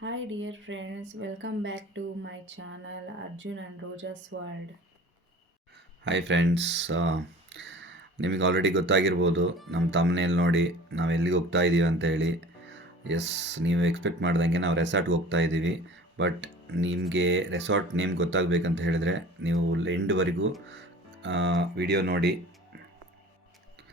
Hi dear friends, welcome back to my channel Arjun and Roja's World. Hi friends, ನಿಮಗೆ already ಗೊತ್ತಾಗಿರ್ಬೋದು ನಮ್ಮ ತಮ್ಮನೇಲಿ ನೋಡಿ ನಾವು ಎಲ್ಲಿಗೆ ಹೋಗ್ತಾ ಇದ್ದೀವಿ ಅಂತೇಳಿ. ಎಸ್, ನೀವು ಎಕ್ಸ್ಪೆಕ್ಟ್ ಮಾಡ್ದಂಗೆ ನಾವು ರೆಸಾರ್ಟ್ಗೆ ಹೋಗ್ತಾ ಇದ್ದೀವಿ. ಬಟ್ ನಿಮಗೆ ರೆಸಾರ್ಟ್ ನೇಮ್ ಗೊತ್ತಾಗಬೇಕಂತ ಹೇಳಿದ್ರೆ ನೀವು ಎಂಡ್ವರೆಗೂ ವಿಡಿಯೋ ನೋಡಿ.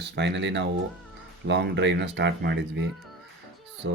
ಎಸ್, ಫೈನಲಿ ನಾವು ಲಾಂಗ್ ಡ್ರೈವ್ನ ಸ್ಟಾರ್ಟ್ ಮಾಡಿದ್ವಿ. ಸೊ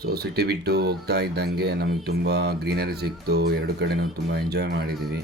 ಸೊ ಸಿಟಿ ಬಿಟ್ಟು ಹೋಗ್ತಾ ಇದ್ದಂಗೆ ನಮಗೆ ತುಂಬ ಗ್ರೀನರಿ ಸಿಕ್ತು. ಎರಡು ಕಡೆನೂ ತುಂಬ ಎಂಜಾಯ್ ಮಾಡಿದ್ದೀವಿ.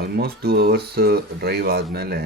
ಆಲ್ಮೋಸ್ಟ್ 2 ಅವರ್ಸ್ ಡ್ರೈವ್ ಆದಮೇಲೆ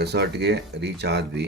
ರೆಸಾರ್ಟ್ಗೆ ರೀಚ್ ಆದ್ವಿ.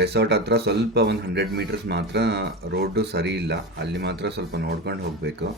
ರೆಸಾರ್ಟ್ ಹತ್ರ ಸ್ವಲ್ಪ ಒಂದು 100 ಮೀಟರ್ಸ್ ಮಾತ್ರ ರೋಡು ಸರಿ ಇಲ್ಲ, ಅಲ್ಲಿ ಮಾತ್ರ ಸ್ವಲ್ಪ ನೋಡ್ಕೊಂಡು ಹೋಗಬೇಕು.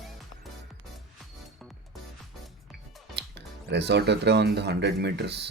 ರೆಸಾರ್ಟ್ ಹತ್ರ ಒಂದು 100 ಮೀಟರ್ಸ್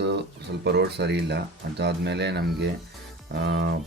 ಸ್ವಲ್ಪ ರೋಡ್ ಸರಿ ಇಲ್ಲ. ಅದಾದಮೇಲೆ ನಮಗೆ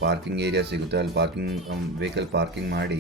ಪಾರ್ಕಿಂಗ್ ಏರಿಯಾ ಸಿಗುತ್ತೆ, ಅಲ್ಲಿ ವೆಹಿಕಲ್ ಪಾರ್ಕಿಂಗ್ ಮಾಡಿ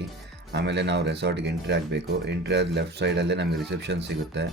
ಆಮೇಲೆ ನಾವು ರೆಸಾರ್ಟ್ಗೆ ಎಂಟ್ರಿ ಆಗಬೇಕು. ಎಂಟ್ರಿ ಆದ ಲೆಫ್ಟ್ ಸೈಡಲ್ಲೇ ನಮಗೆ ರಿಸೆಪ್ಷನ್ ಸಿಗುತ್ತೆ.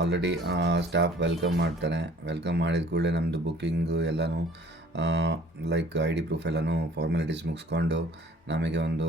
ಆಲ್ರೆಡಿ ಸ್ಟಾಫ್ ವೆಲ್ಕಮ್ ಮಾಡ್ತಾರೆ. ವೆಲ್ಕಮ್ ಮಾಡಿದ ಕೂಡಲೇ ನಮ್ಮದು ಬುಕ್ಕಿಂಗು ಎಲ್ಲನೂ ಲೈಕ್ ಐ ಡಿ ಪ್ರೂಫ್ ಎಲ್ಲನೂ ಫಾರ್ಮಾಲಿಟೀಸ್ ಮುಗಿಸ್ಕೊಂಡು ನಮಗೆ ಒಂದು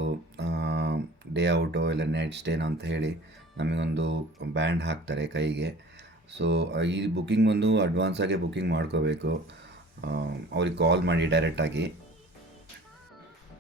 ಡೇ ಔಟೋ ಇಲ್ಲ ನೈಟ್ ಸ್ಟೇನೋ ಅಂತ ಹೇಳಿ ನಮಗೊಂದು ಬ್ಯಾಂಡ್ ಹಾಕ್ತಾರೆ ಕೈಗೆ. ಸೊ ಈ ಬುಕ್ಕಿಂಗ್ ಬಂದು ಅಡ್ವಾನ್ಸಾಗೆ ಬುಕ್ಕಿಂಗ್ ಮಾಡ್ಕೋಬೇಕು, ಅವ್ರಿಗೆ ಕಾಲ್ ಮಾಡಿ ಡೈರೆಕ್ಟಾಗಿ.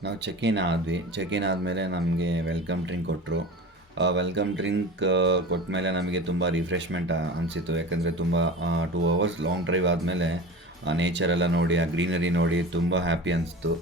ನಾವು ಚೆಕ್ ಇನ್ ಆದಮೇಲೆ ನಮಗೆ ವೆಲ್ಕಮ್ ಡ್ರಿಂಕ್ ಕೊಟ್ಟರು. ವೆಲ್ಕಮ್ ಡ್ರಿಂಕ್ ಕೊಟ್ಟ ಮೇಲೆ ನಮಗೆ ತುಂಬ ರಿಫ್ರೆಶ್ಮೆಂಟ್ ಅನಿಸಿತು. ಯಾಕಂದರೆ ತುಂಬ 2 ಅವರ್ಸ್ ಲಾಂಗ್ ಡ್ರೈವ್ ಆದಮೇಲೆ ಆ ನೇಚರ್ ಎಲ್ಲ ನೋಡಿ, ಆ ಗ್ರೀನರಿ ನೋಡಿ ತುಂಬ ಹ್ಯಾಪಿ ಅನಿಸ್ತು.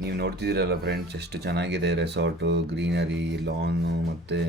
ನೀವು ನೋಡ್ತಿದ್ದೀರಲ್ಲ ಫ್ರೆಂಡ್ಸ್, ಎಷ್ಟು ಚೆನ್ನಾಗಿದೆ ರೆಸಾರ್ಟು, ಗ್ರೀನರಿ, ಲಾನು ಮತ್ತು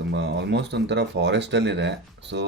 ತುಂಬ ಆಲ್ಮೋಸ್ಟ್ ಒಂಥರ ಫಾರೆಸ್ಟಲ್ಲಿದೆ. ಸೊ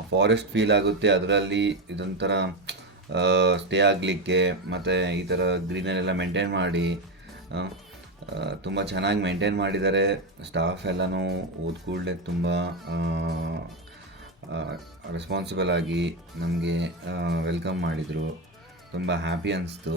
ಆ ಫಾರೆಸ್ಟ್ ಫೀಲ್ ಆಗುತ್ತೆ ಅದರಲ್ಲಿ. ಇದೊಂಥರ ಸ್ಟೇ ಆಗಲಿಕ್ಕೆ ಮತ್ತು ಈ ಥರ ಗ್ರೀನರಿ ಎಲ್ಲ ಮೇಂಟೈನ್ ಮಾಡಿ ತುಂಬ ಚೆನ್ನಾಗಿ ಮೇಂಟೈನ್ ಮಾಡಿದ್ದಾರೆ. ಸ್ಟಾಫ್ ಎಲ್ಲನೂ ಹೋದ ಕೂಡಲೇ ತುಂಬ ರೆಸ್ಪಾನ್ಸಿಬಲ್ ಆಗಿ ನಮಗೆ ವೆಲ್ಕಮ್ ಮಾಡಿದರು. ತುಂಬ ಹ್ಯಾಪಿ ಅನಿಸ್ತು.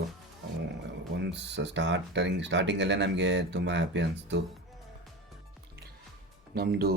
ಒನ್ಸ್ ಸ್ಟಾರ್ಟಿಂಗಲ್ಲೇ ನಮಗೆ ತುಂಬ ಹ್ಯಾಪಿ ಅನಿಸ್ತು. ನಮ್ಮದು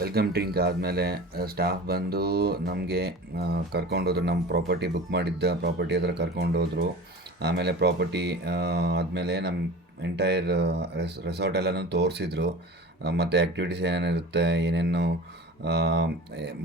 ವೆಲ್ಕಮ್ ಡ್ರಿಂಕ್ ಆದಮೇಲೆ ಸ್ಟಾಫ್ ಬಂದು ನಮಗೆ ಕರ್ಕೊಂಡೋದ್ರು. ನಮ್ಮ ಪ್ರಾಪರ್ಟಿ ಬುಕ್ ಮಾಡಿದ್ದ ಪ್ರಾಪರ್ಟಿ ಹತ್ರ ಕರ್ಕೊಂಡೋದ್ರು. ಆಮೇಲೆ ಪ್ರಾಪರ್ಟಿ ಆದಮೇಲೆ ನಮ್ಮ ಎಂಟೈರ್ ರೆಸಾರ್ಟ್ ಎಲ್ಲನೂ ತೋರಿಸಿದ್ರು. ಮತ್ತು ಆ್ಯಕ್ಟಿವಿಟೀಸ್ ಏನೇನಿರುತ್ತೆ, ಏನೇನು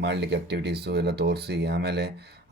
ಮಾಡಲಿಕ್ಕೆ ಆ್ಯಕ್ಟಿವಿಟೀಸು ಎಲ್ಲ ತೋರಿಸಿ ಆಮೇಲೆ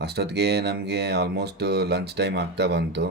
ಅಷ್ಟೊತ್ತಿಗೆ ನಮಗೆ ಆಲ್ಮೋಸ್ಟ್ ಲಂಚ್ ಟೈಮ್ ಆಗ್ತಾ ಬಂತು.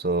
ಸೊ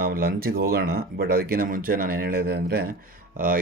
ನಾವು ಲಂಚಿಗೆ ಹೋಗೋಣ. ಬಟ್ ಅದಕ್ಕಿಂತ ಮುಂಚೆ ನಾನು ಏನು ಹೇಳಿದೆ ಅಂದರೆ,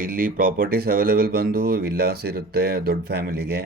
ಇಲ್ಲಿ ಪ್ರಾಪರ್ಟೀಸ್ ಅವೈಲೇಬಲ್ ಬಂದು ವಿಲ್ಲಾಸ್ ಇರುತ್ತೆ ದೊಡ್ಡ ಫ್ಯಾಮಿಲಿಗೆ,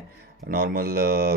ನಾರ್ಮಲ್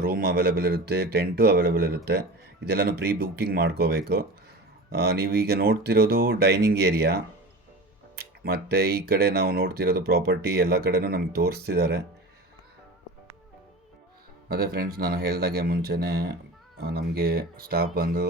ರೂಮ್ ಅವೈಲೇಬಲ್ ಇರುತ್ತೆ, ಟೆಂಟು ಅವೈಲೇಬಲ್ ಇರುತ್ತೆ. ಇದೆಲ್ಲನೂ ಪ್ರೀ ಬುಕ್ಕಿಂಗ್ ಮಾಡ್ಕೋಬೇಕು. ನೀವೀಗ ನೋಡ್ತಿರೋದು ಡೈನಿಂಗ್ ಏರಿಯಾ, ಮತ್ತು ಈ ಕಡೆ ನಾವು ನೋಡ್ತಿರೋದು ಪ್ರಾಪರ್ಟಿ. ಎಲ್ಲ ಕಡೆನೂ ನಮ್ಗೆ ತೋರಿಸ್ತಿದ್ದಾರೆ. ಅದೇ ಫ್ರೆಂಡ್ಸ್, ನಾನು ಹೇಳಿದಾಗೆ ಮುಂಚೆನೇ ನಮಗೆ ಸ್ಟಾಫ್ ಬಂದು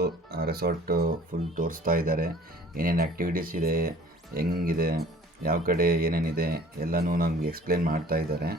ರೆಸಾರ್ಟು ಫುಲ್ ತೋರಿಸ್ತಾ ಇದ್ದಾರೆ. ಏನೇನು ಆ್ಯಕ್ಟಿವಿಟೀಸ್ ಇದೆ, ಹೆಂಗಿದೆ, ಯಾವ ಕಡೆ ಏನೇನಿದೆ ಎಲ್ಲನೂ ನಮಗೆ ಎಕ್ಸ್ಪ್ಲೇನ್ ಮಾಡ್ತಾ ಇದ್ದಾರೆ.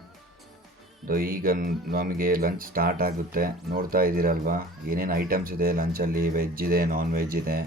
ಈಗ ನಮಗೆ ಲಂಚ್ ಸ್ಟಾರ್ಟ್ ಆಗುತ್ತೆ. ನೋಡ್ತಾ ಇದ್ದೀರಲ್ವಾ ಏನೇನು ಐಟಮ್ಸ್ ಇದೆ ಲಂಚಲ್ಲಿ. ವೆಜ್ ಇದೆ, ನಾನ್ ವೆಜ್ ಇದೆ.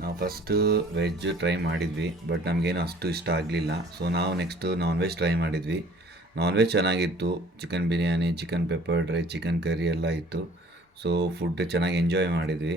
ನಾವು ಫಸ್ಟು ವೆಜ್ ಟ್ರೈ ಮಾಡಿದ್ವಿ, ಬಟ್ ನಮಗೇನು ಅಷ್ಟು ಇಷ್ಟ ಆಗಲಿಲ್ಲ. ಸೊ ನಾವು ನೆಕ್ಸ್ಟು ನಾನ್ ವೆಜ್ ಟ್ರೈ ಮಾಡಿದ್ವಿ. ನಾನ್ ವೆಜ್ ಚೆನ್ನಾಗಿತ್ತು. Chicken biryani, chicken pepper dry, chicken curry ಎಲ್ಲ ಇತ್ತು. ಸೊ ಫುಡ್ ಚೆನ್ನಾಗಿ ಎಂಜಾಯ್ ಮಾಡಿದ್ವಿ.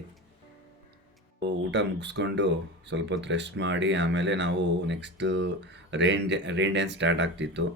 ಊಟ ಮುಗಿಸ್ಕೊಂಡು ಸ್ವಲ್ಪ ಹೊತ್ತು ರೆಸ್ಟ್ ಮಾಡಿ ಆಮೇಲೆ ನಾವು ನೆಕ್ಸ್ಟು ರೈನ್ ಡ್ಯಾನ್ಸ್ ಸ್ಟಾರ್ಟ್ ಆಗ್ತಿತ್ತು.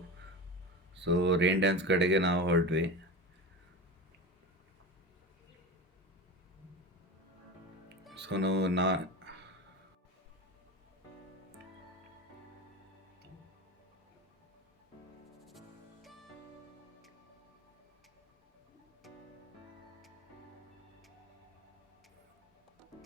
ಸೊ ರೈನ್ ಡ್ಯಾನ್ಸ್ ಕಡೆಗೆ ನಾವು ಹೊರಟ್ವಿ.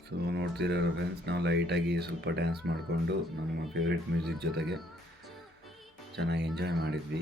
ಸೊ ನೋಡ್ತಿರೋ ಫ್ರೆಂಡ್ಸ್, ನಾವು ಲೈಟಾಗಿ ಸ್ವಲ್ಪ ಡ್ಯಾನ್ಸ್ ಮಾಡಿಕೊಂಡು ನಮ್ಮ ಫೇವ್ರೆಟ್ ಮ್ಯೂಸಿಕ್ ಜೊತೆಗೆ ಚೆನ್ನಾಗಿ ಎಂಜಾಯ್ ಮಾಡಿದ್ವಿ.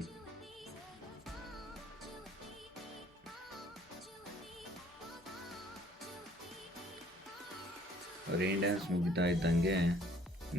ರೈನ್ ಡ್ಯಾನ್ಸ್ ಮುಗಿತಾ ಇದ್ದಂಗೆ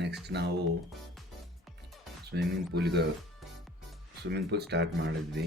ನೆಕ್ಸ್ಟ್ ನಾವು ಸ್ವಿಮ್ಮಿಂಗ್ ಪೂಲ್ ಸ್ಟಾರ್ಟ್ ಮಾಡಿದ್ವಿ.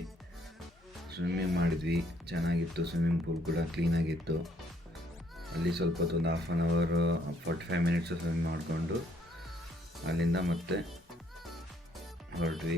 ಸ್ವಿಮ್ಮಿಂಗ್ ಮಾಡಿದ್ವಿ, ಚೆನ್ನಾಗಿತ್ತು. ಸ್ವಿಮ್ಮಿಂಗ್ ಪೂಲ್ ಕೂಡ ಕ್ಲೀನಾಗಿತ್ತು. ಅಲ್ಲಿ ಸ್ವಲ್ಪ ಹೊತ್ತು ಒಂದು 1/2 ಅವರ್ 45 ಮಿನಿಟ್ಸು ಸ್ವಿಮ್ ಮಾಡಿಕೊಂಡು ಅಲ್ಲಿಂದ ಮತ್ತೆ ಹೊರಟ್ವಿ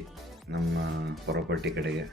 ನಮ್ಮ ಪ್ರಾಪರ್ಟಿ ಕಡೆಗೆ.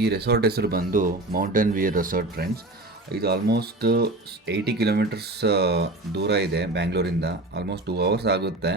ಈ ರೆಸಾರ್ಟ್ ಹೆಸರು ಬಂದು ಮೌಂಟೇನ್ ವ್ಯೂ ರೆಸಾರ್ಟ್ ಫ್ರೆಂಡ್ಸ್. ಇದು ಆಲ್ಮೋಸ್ಟ್ 80 ಕಿಲೋಮೀಟರ್ಸ್ ದೂರ ಇದೆ ಬ್ಯಾಂಗ್ಳೂರಿಂದ. ಆಲ್ಮೋಸ್ಟ್ 2 ಅವರ್ಸ್ ಆಗುತ್ತೆ.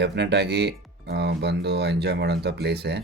ಡೆಫಿನೆಟಾಗಿ ಬಂದು ಎಂಜಾಯ್ ಮಾಡೋಂಥ ಪ್ಲೇಸೇ.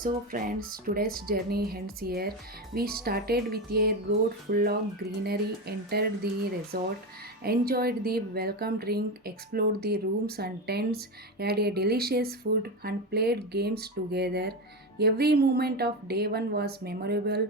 So friends, today's journey ends here. We started with a road full of greenery, entered the resort, enjoyed the welcome drink, explored the rooms and tents, had a delicious food and played games together. Every moment of day one was memorable,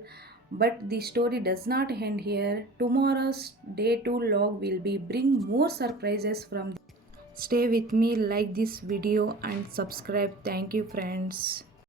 but the story does not end here. Tomorrow's day 2 log will be bring more surprises from. Stay with me, like this video and subscribe. Thank you friends.